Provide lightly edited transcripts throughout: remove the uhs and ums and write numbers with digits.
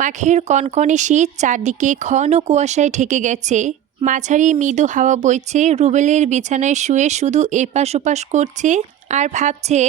মাঘের কনকনে শীত, চারদিকে ঘন কুয়াশায় ঢেকে গেছে। মাঝারি মৃদু হাওয়া বইছে। রুবেলের বিছানায় শুয়ে শুধু এপাশ ওপাশ করছে আর ভাবছে,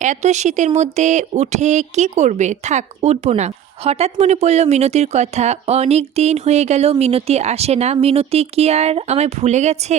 এত শীতের মধ্যে উঠে কি করবে। থাক, উঠবো না। হঠাৎ মনে পড়ল মিনতির কথা। অনেক দিন হয়ে গেল মিনতি আসে না। মিনতি কি আর আমায় ভুলে গেছে?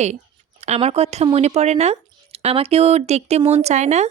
আমার কথা মনে পড়ে না? আমাকেও দেখতে মন চায় না?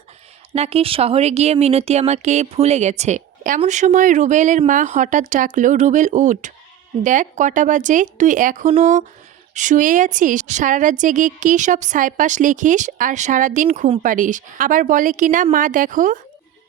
নাকি শহরে গিয়ে মিনতি আমাকে ভুলে গেছে? এমন সময় রুবেলের মা হঠাৎ ডাকলো, রুবেল উঠ, দেখ কটা বাজে, তুই এখনও শুয়ে আছিস? সারা রাত জেগে কী সব ছাইপাশ লিখিস আর সারাদিন ঘুম পাড়িস। আবার বলে কি না, মা দেখো,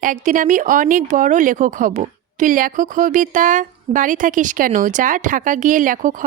একদিন আমি অনেক বড় লেখক হব। তুই লেখক হবি তা বাড়ি থাকিস কেন? যা ঢাকা গিয়ে লেখক হ,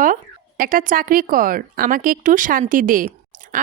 একটা চাকরি কর, আমাকে একটু শান্তি দে।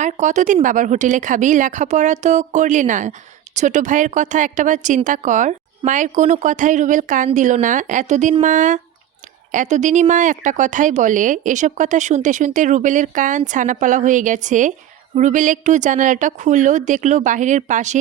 আর কতদিন বাবার হোটেলে খাবি? লেখাপড়া তো করলি না, ছোট ভাইয়ের কথা একটাবার চিন্তা কর। মায়ের কোনো কথাই রুবেল কান দিল না। এতদিনই মা একটা কথাই বলে। এসব কথা শুনতে শুনতে রুবেলের কান ছানাপালা হয়ে গেছে। রুবেল একটু জানালাটা খুললো, দেখলো বাহিরের পাশে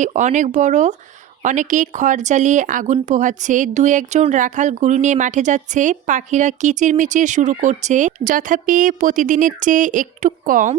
অনেকেই খড় জ্বালিয়ে আগুন পোহাচ্ছে। দু একজন রাখাল গরু নিয়ে মাঠে যাচ্ছে। পাখিরা কিচিরমিচির শুরু করছে, যথাপি প্রতিদিনের চেয়ে একটু কম,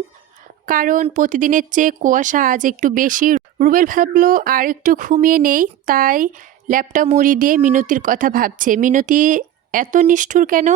কারণ প্রতিদিনের চেয়ে কুয়াশা আজ একটু বেশি। রুবেল ভাবলো আর একটু ঘুমিয়ে নেই, তাই ল্যাপটা মুড়ি দিয়ে মিনতির কথা ভাবছে। মিনতি এত নিষ্ঠুর কেন?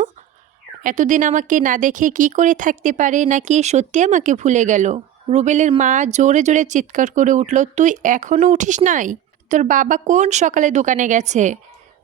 এতদিন আমাকে না দেখে কি করে থাকতে পারে? নাকি সত্যি আমাকে ভুলে গেল? রুবেলের মা জোরে জোরে চিৎকার করে উঠল, তুই এখনও উঠিস নাই? তোর বাবা কোন সকালে দোকানে গেছে,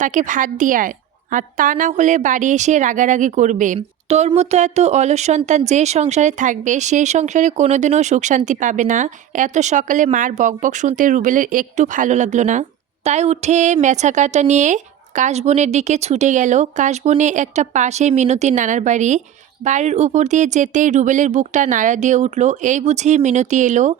তাকে ভাত দিয়ে আয়, আর তা না হলে বাড়ি এসে রাগারাগি করবে। তোর মতো এত অলস সন্তান যে সংসারে থাকবে, সেই সংসারে কোনোদিনও সুখ শান্তি পাবে না। এত সকালে মার বকবক শুনতে রুবেলের একটু ভালো লাগলো না। তাই উঠে মেছা কাটা নিয়ে কাশবনের দিকে ছুটে গেল। কাশবনে একটা পাশে মিনতির নানার বাড়ি। বাড়ির উপর দিয়ে যেতেই রুবেলের বুকটা নাড়া দিয়ে উঠল। এই বুঝি মিনতি এলো।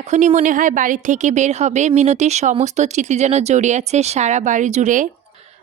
এখনই মনে হয় বাড়ি থেকে বের হবে। মিনতির সমস্ত স্মৃতি যেন জড়িয়ে আছে সারা বাড়ি জুড়ে।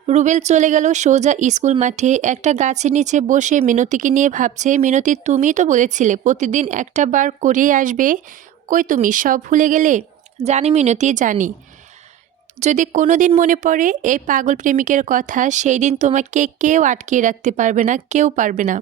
রুবেল চলে গেল সোজা স্কুল মাঠে। একটা গাছের নিচে বসে মিনতিকে নিয়ে ভাবছে, মিনতি তুমি তো বলেছিলে প্রতিদিন একটা বার করেই আসবে, কই তুমি সব ভুলে গেলে? জানি মিনতি, জানি। যদি কোনো দিন মনে পড়ে এই পাগল প্রেমিকের কথা, সেই দিন তোমাকে কেউ আটকে রাখতে পারবে না, কেউ পারবে না।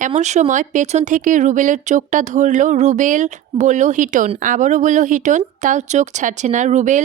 এমন সময় পেছন থেকে রুবেলের চোখটা ধরলো। রুবেল বলল, হিটন। আবারও বলল, হিটন। তাও চোখ ছাড়ছে না। রুবেল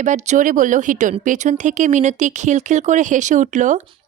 এবার জোরে বলল, হিটন। পেছন থেকে মিনতি খিলখিল করে হেসে উঠল,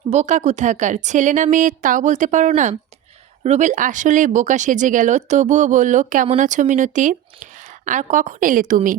বোকা কোথাকার, ছেলে না মেয়ে তাও বলতে পারো না? রুবেল আসলেই বোকা সেজে গেল, তবুও বলল, কেমন আছো মিনতি? আর কখন এলে তুমি?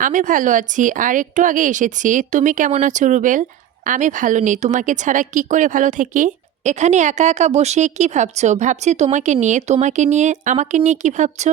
আমি ভালো আছি, আর একটু আগে এসেছি। তুমি কেমন আছো রুবেল? আমি ভালো নেই, তোমাকে ছাড়া কি করে ভালো থাকি? এখানে একা একা বসে কি ভাবছো? ভাবছি তোমাকে নিয়ে। তোমাকে নিয়ে? আমাকে নিয়ে কি ভাবছো?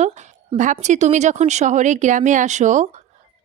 ভাবছি তুমি যখন শহরে গ্রামে আসো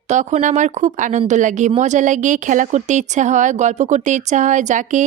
তখন আমার খুব আনন্দ লাগে, মজা লাগে, খেলা করতে ইচ্ছা হয়, গল্প করতে ইচ্ছা হয়, যাকে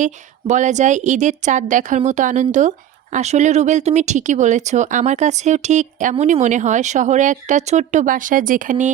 বলা যায় ঈদের চাঁদ দেখার মতো আনন্দ। আসলে রুবেল, তুমি ঠিকই বলেছো, আমার কাছেও ঠিক এমনই মনে হয়। শহরে একটা ছোট্ট বাসা, যেখানে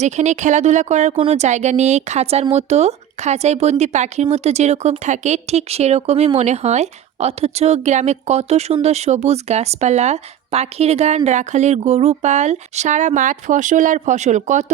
যেখানে খেলাধুলা করার কোনো জায়গা নেই, খাঁচার মতো, খাঁচায় বন্দি পাখির মতো যেরকম থাকে ঠিক সেরকমই মনে হয়। অথচ গ্রামে কত সুন্দর সবুজ গাছপালা, পাখির গান, রাখালের গরু পাল, সারা মাঠ ফসল আর ফসল, কত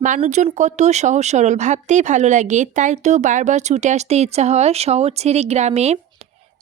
মানুষজন কত সহজ সরল, ভাবতেই ভালো লাগে। তাই তো বারবার ছুটে আসতে ইচ্ছা হয় শহর ছেড়ে গ্রামে।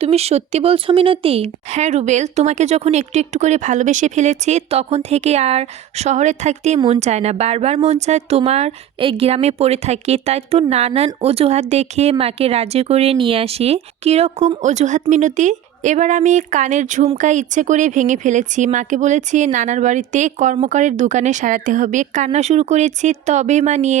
তুমি সত্যি বলছো মিনতি? হ্যাঁ রুবেল, তোমাকে যখন একটু একটু করে ভালোবেসে ফেলেছি তখন থেকে আর শহরে থাকতেই মন চায় না। বারবার মন চায় তোমার এই গ্রামে পড়ে থাকি। তাই তো নানান অজুহাত দেখে মাকে রাজি করে নিয়ে আসি। কীরকম অজুহাত মিনতি? এবার আমি কানের ঝুমকা ইচ্ছে করে ভেঙে ফেলেছি। মাকে বলেছি নানার বাড়িতে কর্মকারের দোকানে সারাতে হবে। কান্না শুরু করেছি, তবে মা নিয়ে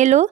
এলো।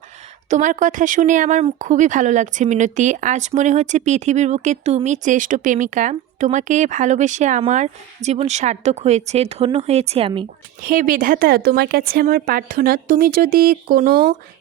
তোমার কথা শুনে আমার খুবই ভালো লাগছে মিনতি। আজ মনে হচ্ছে পৃথিবীর বুকে তুমি শ্রেষ্ঠ প্রেমিকা। তোমাকে ভালোবেসে আমার জীবন সার্থক হয়েছে, ধন্য হয়েছে আমি। হে বিধাতা, তোমার কাছে আমার প্রার্থনা, তুমি যদি কোনো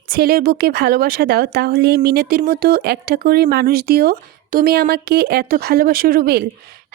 ছেলের বুকে ভালোবাসা দাও তাহলে মিনতির মতো একটা করে মানুষ দিও। তুমি আমাকে এত ভালোবাসো রুবেল?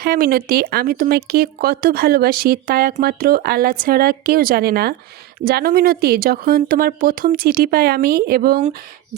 হ্যাঁ মিনতি, আমি তোমাকে কত ভালোবাসি তা একমাত্র আল্লাহ ছাড়া কেউ জানে না। জানো মিনতি, যখন তোমার প্রথম চিঠি পাই আমি এবং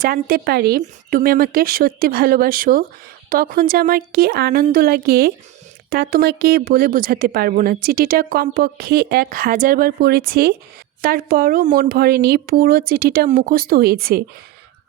জানতে পারি তুমি আমাকে সত্যি ভালোবাসো, তখন যে আমার কি আনন্দ লাগে তা তোমাকে বলে বোঝাতে পারবো না। চিঠিটা কমপক্ষে 1000 বার পড়েছি, তারপরও মন ভরেনি। পুরো চিঠিটা মুখস্থ হয়েছে।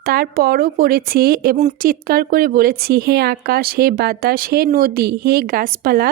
তারপরও পড়েছি এবং চিৎকার করে বলেছি, হে আকাশ, হে বাতাস, হে নদী, হে গাছপালা,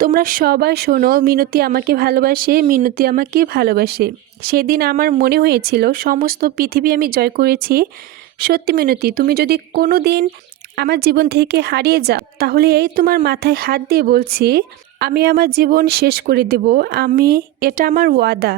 তোমরা সবাই শোনো, মিনতি আমাকে ভালোবাসে, মিনতি আমাকে ভালোবাসে। সেদিন আমার মনে হয়েছিল সমস্ত পৃথিবী আমি জয় করেছি। সত্যি মিনতি, তুমি যদি কোনো দিন আমার জীবন থেকে হারিয়ে যাও তাহলে এই তোমার মাথায় হাত দিয়ে বলছি, আমি আমার জীবন শেষ করে দেব। এটা আমার ওয়াদা।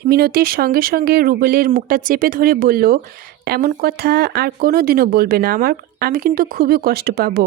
মিনতির সঙ্গে সঙ্গে রুবেলের মুখটা চেপে ধরে বলল, এমন কথা আর কোনো দিনও বলবে না, আমি কিন্তু খুবই কষ্ট পাবো।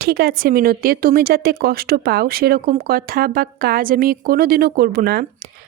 ঠিক আছে মিনতি, তুমি যাতে কষ্ট পাও সেরকম কথা বা কাজ আমি কোনো দিনও করবো না।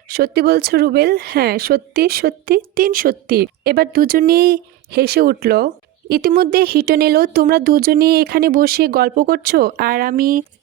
সত্যি বলছো রুবেল? হ্যাঁ, সত্যি সত্যি, 3 সত্যি। এবার দুজনেই হেসে উঠল। ইতিমধ্যে হিটন এলো। তোমরা দুজনেই এখানে বসে গল্প করছো আর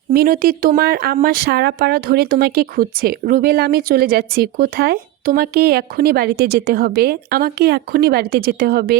মিনতি, তোমার আম্মা সারা পাড়া ধরে তোমাকে খুঁজছে। রুবেল, আমি চলে যাচ্ছি। কোথায়? তোমাকে এক্ষুনি বাড়িতে যেতে হবে। আমাকে এক্ষুনি বাড়িতে যেতে হবে।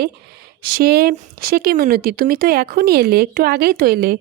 সে সে কি মিনতি, তুমি তো এখনই এলে, একটু আগেই তো এলে।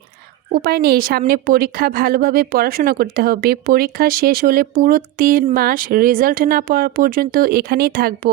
উপায় নেই, সামনে পরীক্ষা, ভালোভাবে পড়াশোনা করতে হবে। পরীক্ষা শেষ হলে পুরো 3 মাস রেজাল্ট না পাওয়া পর্যন্ত এখানেই থাকবো।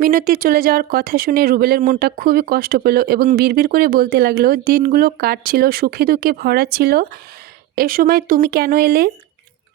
মিনতি চলে যাওয়ার কথা শুনে রুবেলের মনটা খুবই কষ্ট পেল এবং বিড়বিড় করে বলতে লাগলো, দিনগুলো কাটছিল, সুখে দুঃখে ভরা ছিল। এ সময় তুমি কেন এলে?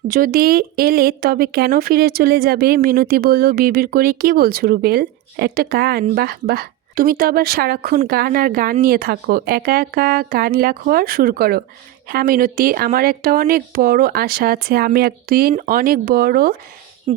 যদি এলে তবে কেন ফিরে চলে যাবে? মিনতি বলল বিড়বিড় করে, কি বলছো রুবেল? একটা গান? বাহ বাহ, তুমি তো আবার সারাক্ষণ গান আর গান নিয়ে থাকো। একা একা গান লেখো আর সুর করো। হ্যাঁ মিনতি, আমার একটা অনেক বড় আশা আছে, আমি একদিন অনেক বড়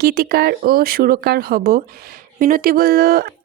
গীতিকার ও সুরকার হব। মিনতি বলল,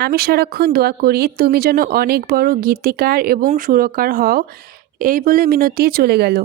আমি সারাক্ষণ দোয়া করি তুমি যেন অনেক বড় গীতিকার এবং সুরকার হও। এই বলে মিনতি চলে গেল।